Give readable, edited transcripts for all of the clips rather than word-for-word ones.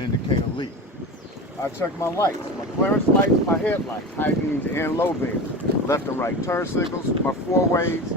indicate a leak. I check my lights, my clearance lights, my headlights, high beams and low beams, left and right turn signals, my four ways,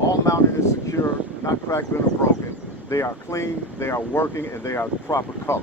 all mounted and secure, not cracked, bent, or broken. They are clean, they are working, and they are the proper color.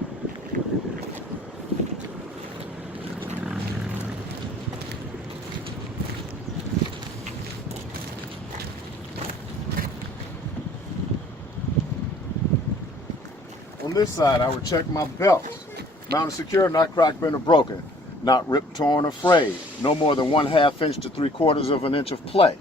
On this side, I would check my belts. Mounted secure, not cracked, bent, or broken. Not ripped, torn, or frayed. No more than 1/2 inch to 3/4 of an inch of play.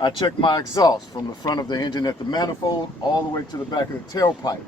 I check my exhaust from the front of the engine at the manifold all the way to the back of the tailpipe.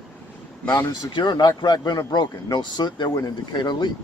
Mounted secure, not cracked, bent, or broken. No soot that would indicate a leak.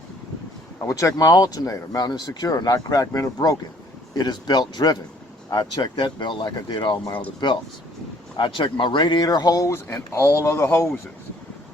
I will check my alternator. Mounted secure, not cracked, bent, or broken. It is belt driven. I check that belt like I did all my other belts. I check my radiator hose and all other hoses.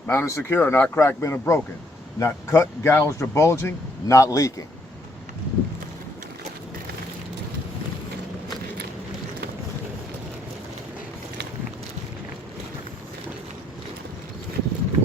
Mounted secure, not cracked, bent, or broken. Not cut, gouged, or bulging, not leaking.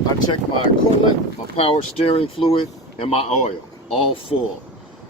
I check my coolant, my power steering fluid, and my oil, all full.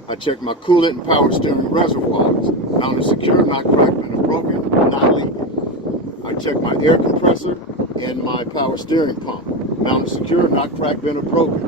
I check my coolant and power steering reservoirs. Mounted secure, not cracked, bent, or broken, not leaking. I check my air compressor and my power steering pump. Mounted secure, not cracked, bent, or broken.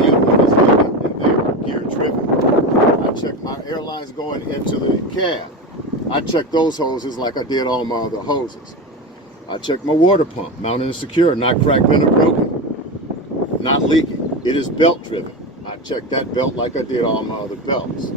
Neither one is leaking, and they are gear driven. I check my air lines going into the cab. I check those hoses like I did all my other hoses. I check my water pump, mounted and secure, not cracked, bent, or broken, not leaking. It is belt driven. I check that belt like I did all my other belts.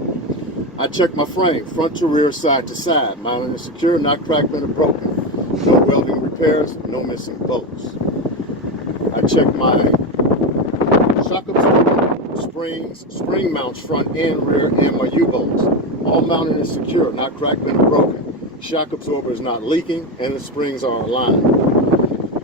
I check my frame, front to rear, side to side, mounted and secure, not cracked, bent, or broken. No welding repairs, no missing bolts. I check my shock absorber, springs, spring mounts, front and rear, and my U-bolts. All mounted and secure, not cracked, bent, or broken. Shock absorber is not leaking, and the springs are aligned.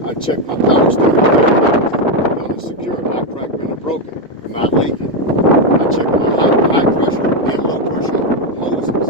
I check my power steering mounted secure, not cracked, bent, or broken, not leaking. I check my high pressure and low pressure hoses.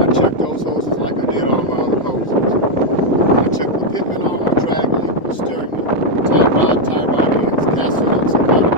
I check those hoses like I did all my other hoses. I check the pitman on my drag link, the steering link, tie rod ends, castanets, and cotter.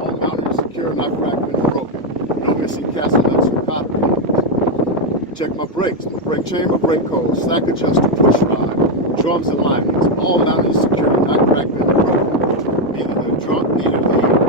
All mounted and secure, not cracked, bent, or broken. No missing castanets or cotter pins. Check my brakes, my brake chamber, brake hose, slack adjuster, push rod, drums and linings, all mounted and secure, not cracked, bent, or broken. Neither the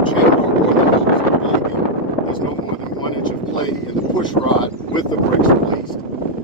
chamber or the hose are leaking. There's no more than 1 inch of play in the push rod with the brakes released.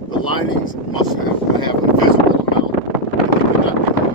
The linings must have a visible amount, and they cannot be more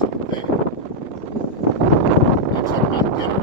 than there. I check my inner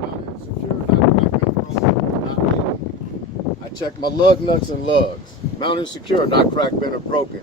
mounted and secure, not cracked, bent, or broken, not leaking. I check my lug nuts and lugs, mounted and secure, not cracked, bent, or broken.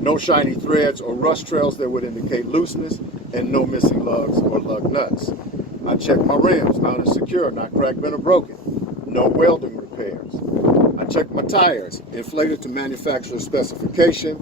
No shiny threads or rust trails that would indicate looseness, and no missing lugs or lug nuts. I check my rims, mounted and secure, not cracked, bent, or broken. No welding repairs. I check my tires, inflated to manufacturer specification,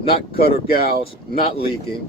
not cut or gouged, not leaking.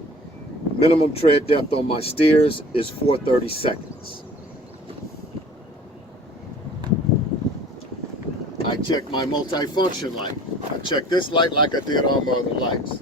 Minimum tread depth on my steers is 4/32. I check my multifunction light. I check this light like I did all my other lights.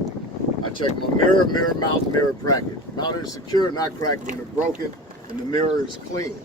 I check my mirror, mirror mount, mirror bracket. Mounted and secure, not cracked, bent, or broken, and the mirror is clean.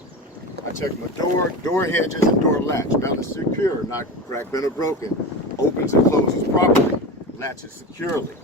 I check my door hinges, and door latch. Mounted secure, not cracked, bent, or broken. Opens and closes properly. Latches securely.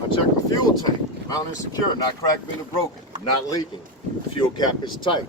I check my fuel tank. Mounted secure, not cracked, bent, or broken. Not leaking. Fuel cap is tight.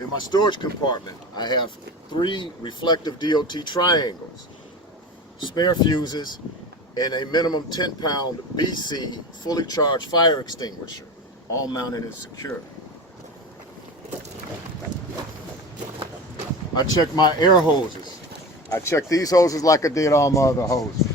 In my storage compartment, I have 3 reflective DOT triangles, spare fuses, and a minimum 10-pound BC fully charged fire extinguisher, all mounted and secure. I check my air hoses. I check these hoses like I did all my other hoses.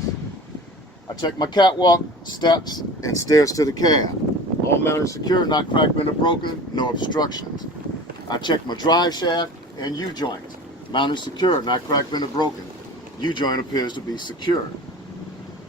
I check my catwalk, steps, and stairs to the cab. All mounted and secure, not cracked, bent, or broken, no obstructions. I check my drive shaft and U-joints. Mounted secure, not cracked, bent, or broken. U-joint appears to be secure.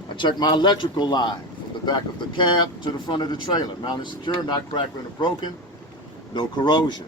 I check my electrical line from the back of the cab to the front of the trailer. Mounted secure, not cracked, bent, or broken. No corrosion.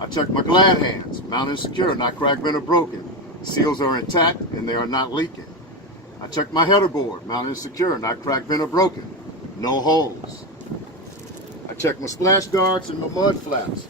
I check my glad hands. Mounted secure, not cracked, bent, or broken. Seals are intact and they are not leaking. I check my header board. Mounted secure, not cracked, bent, or broken. No holes. I I check my splash guards and my mud flaps.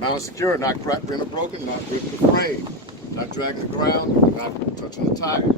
Mounted secure, not cracked, bent, or broken, not ripping the frame, not dragging the ground, not touching the tire.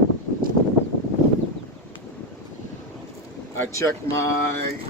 I check my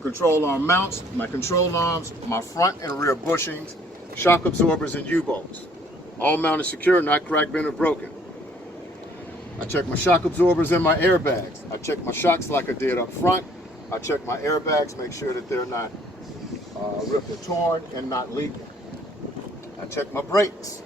control arm mounts, my control arms, my front and rear bushings, shock absorbers, and U-bolts. All mounted secure, not cracked, bent, or broken. I check my shock absorbers and my airbags. I check my shocks like I did up front. I check my airbags, make sure that they're not ripped or torn and not leaking. I check my brakes.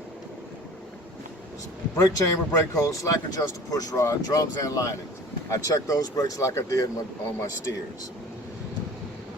Brake chamber, brake hose, slack adjuster, push rod, drums and linings. I check those brakes like I did on my steers.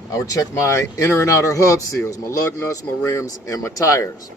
I would check my inner and outer hub seals, my lug nuts, my rims, and my tires.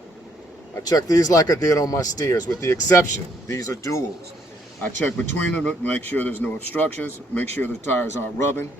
I check these like I did on my steers, with the exception, these are duals. I check between them to make sure there's no obstructions, make sure the tires aren't rubbing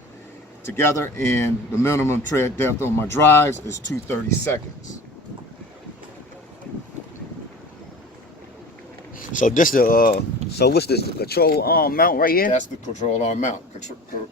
together, and the minimum tread depth on my drives is 2/32. So so what's this, the control arm mount right here? That's the control arm mount,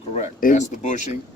correct. That's the bushing,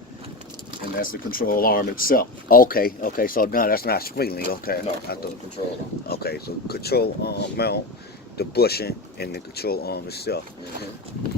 and that's the control arm itself. Okay, so now that's not springly, okay. No, that's the control arm. Okay, so control arm mount, the bushing, and the control arm itself.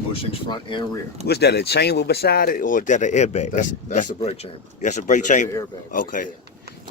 Bushings front and rear. What's that, a chamber beside it, or is that an airbag? That's a brake chamber. That's a brake That's chamber? the airbag. Okay. Right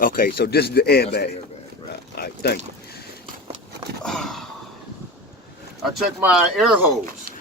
Okay, so this is the airbag. That's the airbag, right. All right, thank you. I check my air hose.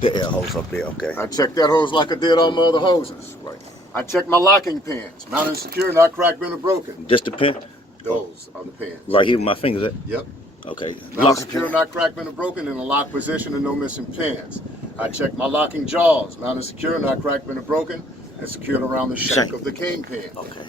The air hose up there, okay. I check that hose like I did on my other hoses. Right. I check my locking pins, mounted and secure, not cracked, bent, or broken. Just the pin? Those are the pins. Right here with my fingers at? Yep. Okay. Mounted secure, not cracked, bent, or broken, in a locked position and no missing pins. I check my locking jaws, mounted secure, not cracked, bent, or broken, and secured around the shank of the cane pin. Okay.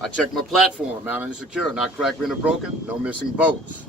I check my platform, mounted and secure, not cracked, bent, or broken, no missing bolts.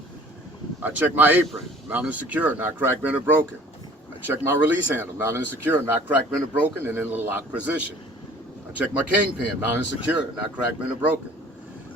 I check my apron, mounted and secure, not cracked, bent, or broken. I check my release handle, mounted and secure, not cracked, bent, or broken, and in the locked position. I check my cane pin, mounted and secure, not cracked, bent, or broken.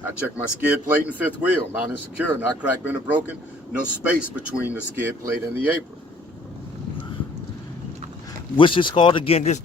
I check my skid plate and fifth wheel, mounted and secure, not cracked, bent, or broken. No space between the skid plate and the apron. What's this called again? This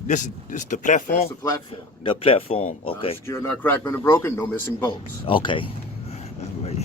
the platform? That's the platform. The platform, okay. Secure, not cracked, bent, or broken. No missing bolts. Okay. All right.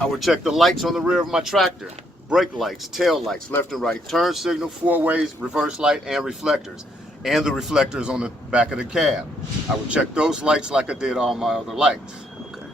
I would check the lights on the rear of my tractor. Brake lights, tail lights, left and right, turn signal, four ways, reverse light, and reflectors. And the reflectors on the back of the cab. I would check those lights like I did all my other lights. Okay.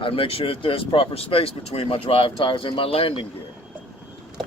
I'd make sure that there's proper space between my drive tires and my landing gear.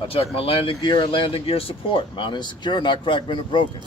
I check my landing gear and landing gear support. Mounted and secure, not cracked, bent, or broken.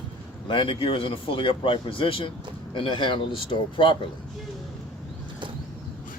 Landing gear is in a fully upright position, and the handle is stowed properly.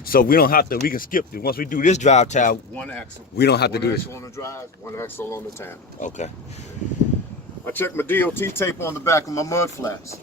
So we don't have to, we can skip this. Once we do this drive tire, One axle. we don't have to do this. One axle on the drive, one axle on the tandem. Okay. I check my DOT tape on the back of my mud flaps.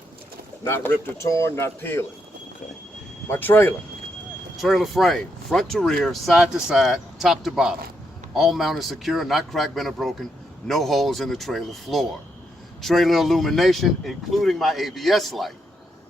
Not ripped or torn, not peeling. Okay. My trailer frame, front to rear, side to side, top to bottom. All mounted secure, not cracked, bent, or broken. No holes in the trailer floor. Trailer illumination, including my ABS light.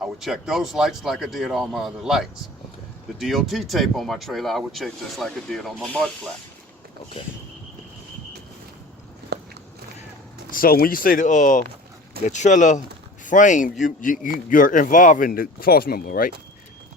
I would check those lights like I did all my other lights. The DOT tape on my trailer, I would check just like I did on my mud flap. Okay. So when you say the trailer frame, you're involving the cross member, right?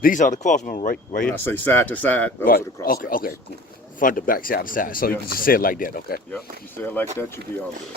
These are the cross member, right? Right When here. I say side to side, those are the cross Okay. members. Okay. Front to back, side to side. So you Yeah. can just say it like that. Okay. Yep, if you say it like that, you'll be all good.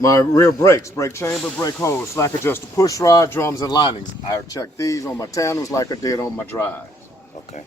My rear brakes, brake chamber, brake hose, slack adjuster, push rod, drums, and linings. I check these on my tandems like I did on my drives. Okay.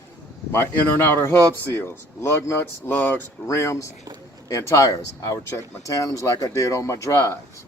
My inner and outer hub seals, lug nuts, lugs, rims, and tires. I would check my tandems like I did on my drives.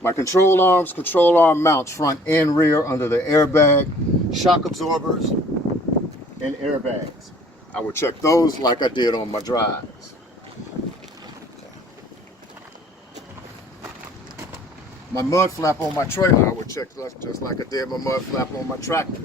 My control arms, control arm mounts, front and rear under the airbag, shock absorbers, and airbags. I would check those like I did on my drives. My mud flap on my trailer, I would check just like I did my mud flap on my tractor.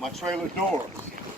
My trailer doors,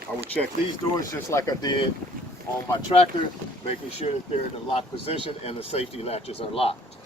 I would check these doors just like I did on my tractor, making sure that they're in the locked position and the safety latches are locked.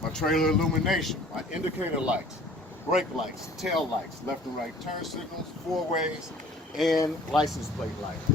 My trailer illumination, my indicator lights, brake lights, tail lights, left and right turn signals, four ways, and license plate lights.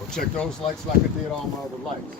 I'll check those lights like I did all my other lights.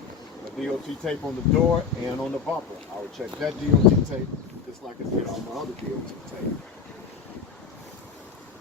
The DOT tape on the door and on the bumper. I would check that DOT tape just like I did on my other DOT tape.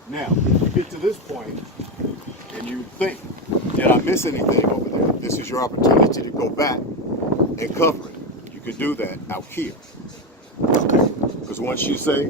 Now, if you get to this point and you think, did I miss anything over there? This is your opportunity to go back and cover it. You can do that out here. Okay? Because once you say,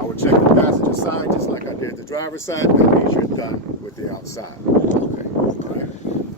I would check the passenger side just like I did the driver's side, that means you're done with the outside. Okay. Right?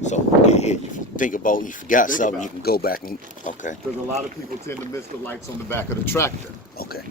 So yeah, you think about, you forgot Think something, about you can go back and, okay. Because a lot of people tend to miss the lights on the back of the tractor. Okay.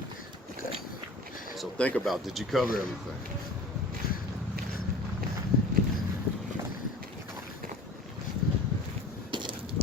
Okay. So think about, did you cover everything?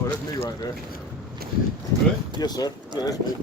Oh, that's me right there. Good? Yes, sir. Yeah, that's me.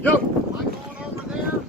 Yo! Am I going over there?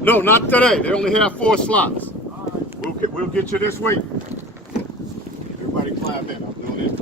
No, not today. They only have 4 slots. We'll get you this week. Everybody climb in. I'm doing it.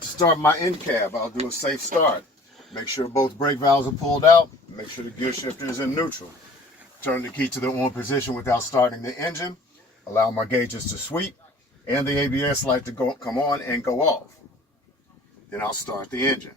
To start my end cab, I'll do a safe start. Make sure both brake valves are pulled out. Make sure the gear shifter is in neutral. Turn the key to the on position without starting the engine. Allow my gauges to sweep and the ABS light to come on and go off. Then I'll start the engine.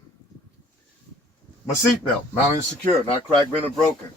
My seatbelt, mounted and secure, not cracked, bent, or broken.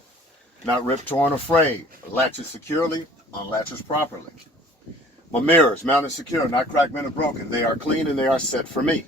Not ripped, torn, or frayed. Latches securely, unlatches properly. My mirrors, mounted secure, not cracked, bent, or broken. They are clean and they are set for me.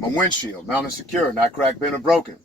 My windshield, mounted secure, not cracked, bent, or broken.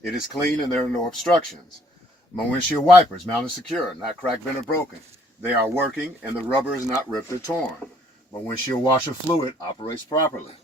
It is clean and there are no obstructions. My windshield wipers, mounted secure, not cracked, bent, or broken. They are working and the rubber is not ripped or torn. My windshield washer fluid operates properly.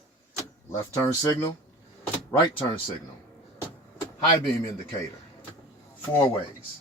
Left turn signal, right turn signal, high beam indicator, 4 ways,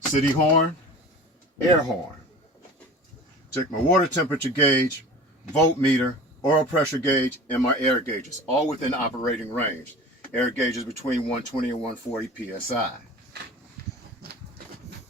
city horn, air horn. Check my water temperature gauge, voltmeter, oil pressure gauge, and my air gauges, all within operating range. Air gauges between 120 and 140 psi.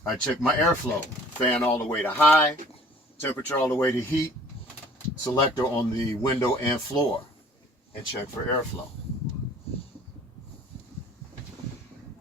I check my airflow, fan all the way to high, temperature all the way to heat, selector on the window and floor, and check for airflow.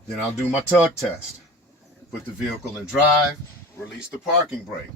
Then I'll do my tug test. Put the vehicle in drive, release the parking brake.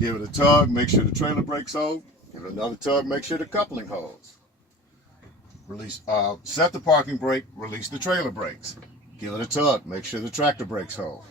Give it a tug, make sure the trailer brakes hold. Give it another tug, make sure the coupling holds. Set the parking brake, release the trailer brakes. Give it a tug, make sure the tractor brakes hold.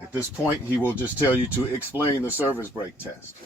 At this point, he will just tell you to explain the service brake test.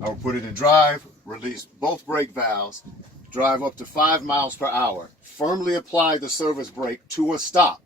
I will put it in drive, release both brake valves, drive up to 5 miles per hour, firmly apply the service brake to a stop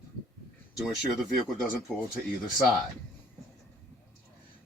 to ensure the vehicle doesn't pull to either side.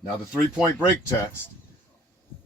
Now the 3-point brake test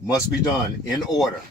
must be done in order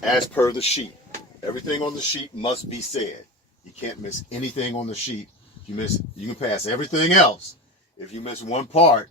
as per the sheet. Everything on the sheet must be said. You can't miss anything on the sheet. You can pass everything else. If you miss one part,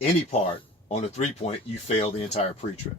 any part on the 3-point, you fail the entire pre-trip.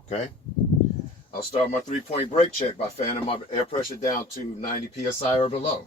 Okay? I'll start my 3-point brake check by fanning my air pressure down to 90 psi or below.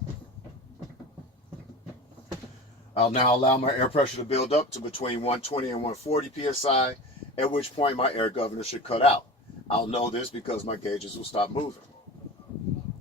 I'll now allow my air pressure to build up to between 120 and 140 psi, at which point my air governor should cut out. I'll know this because my gauges will stop moving.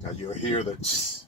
Now you'll hear that tss.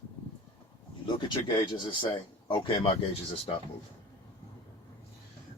You look at your gauges and say, okay, my gauges have stopped moving.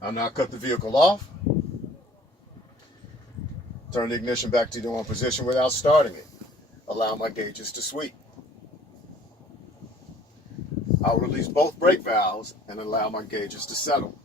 I'll now cut the vehicle off. Turn the ignition back to the on position without starting it. Allow my gauges to sweep. I'll release both brake valves and allow my gauges to settle.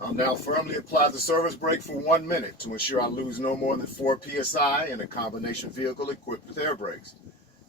I'll now firmly apply the service brake for 1 minute to ensure I lose no more than 4 psi in a combination vehicle equipped with air brakes.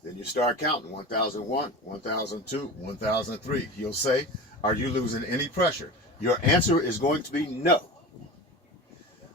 Then you start counting 1001, 1002, 1003. He'll say, are you losing any pressure? Your answer is going to be no.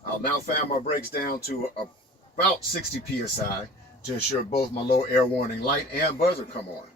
I'll now fan my brakes down to about 60 psi to ensure both my low air warning light and buzzer come on.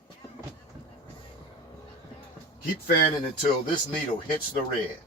Keep fanning until this needle hits the red.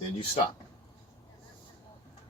Then you stop.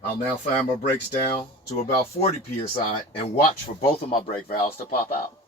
I'll now fan my brakes down to about 40 psi and watch for both of my brake valves to pop out.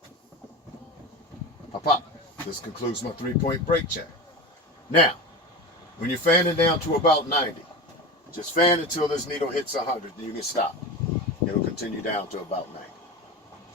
Pop, pop. This concludes my 3-point brake check. Now, when you're fanning down to about 90, just fan until this needle hits 100, then you can stop. It'll continue down to about 90.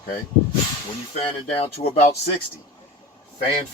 Okay? When you're fanning down to about 60, fan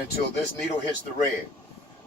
until this needle hits the red.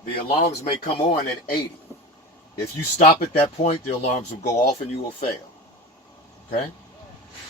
The alarms may come on at 80. If you stop at that point, the alarms will go off and you will fail. Okay?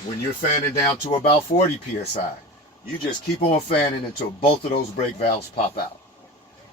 When you're fanning down to about 40 psi, you just keep on fanning until both of those brake valves pop out.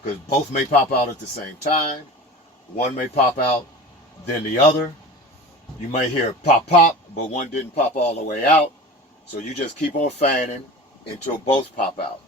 Because both may pop out at the same time. One may pop out, then the other. You may hear pop, pop, but one didn't pop all the way out. So you just keep on fanning until both pop out.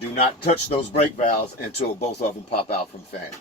Do not touch those brake valves until both of them pop out from fanning.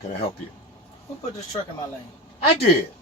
Can I help you? Who put this truck in my lane? I did.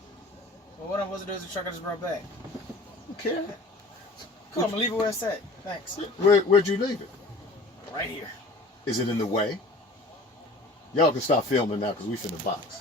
Well, what I'm supposed to do is the truck I just brought back. Okay. Cool, I'm gonna leave it where it's at. Thanks. Where'd you leave it? Right here. Is it in the way? Y'all can stop filming now because we finna box.